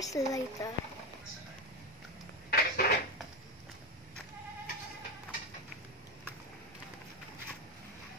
years later.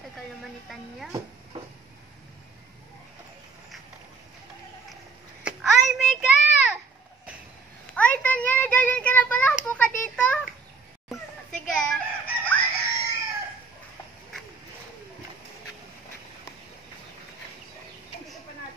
Tagal naman ni Tanya. Ay, Mika! Ay, Tanya, nandiyan ka na pala. Upo ka dito. Sige.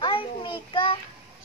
Ay, Mika.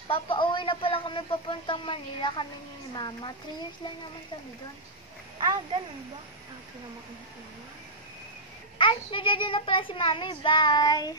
Papauwi na pala kami papuntang Manila. Kami ni Mama. 3 years lang naman kami doon. Ah, ganun ba? Ako naman kami ni Mama. Ay, nandiyan na pala si Mami. Bye!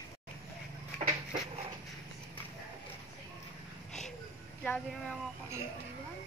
Lagi naman ako iiwan.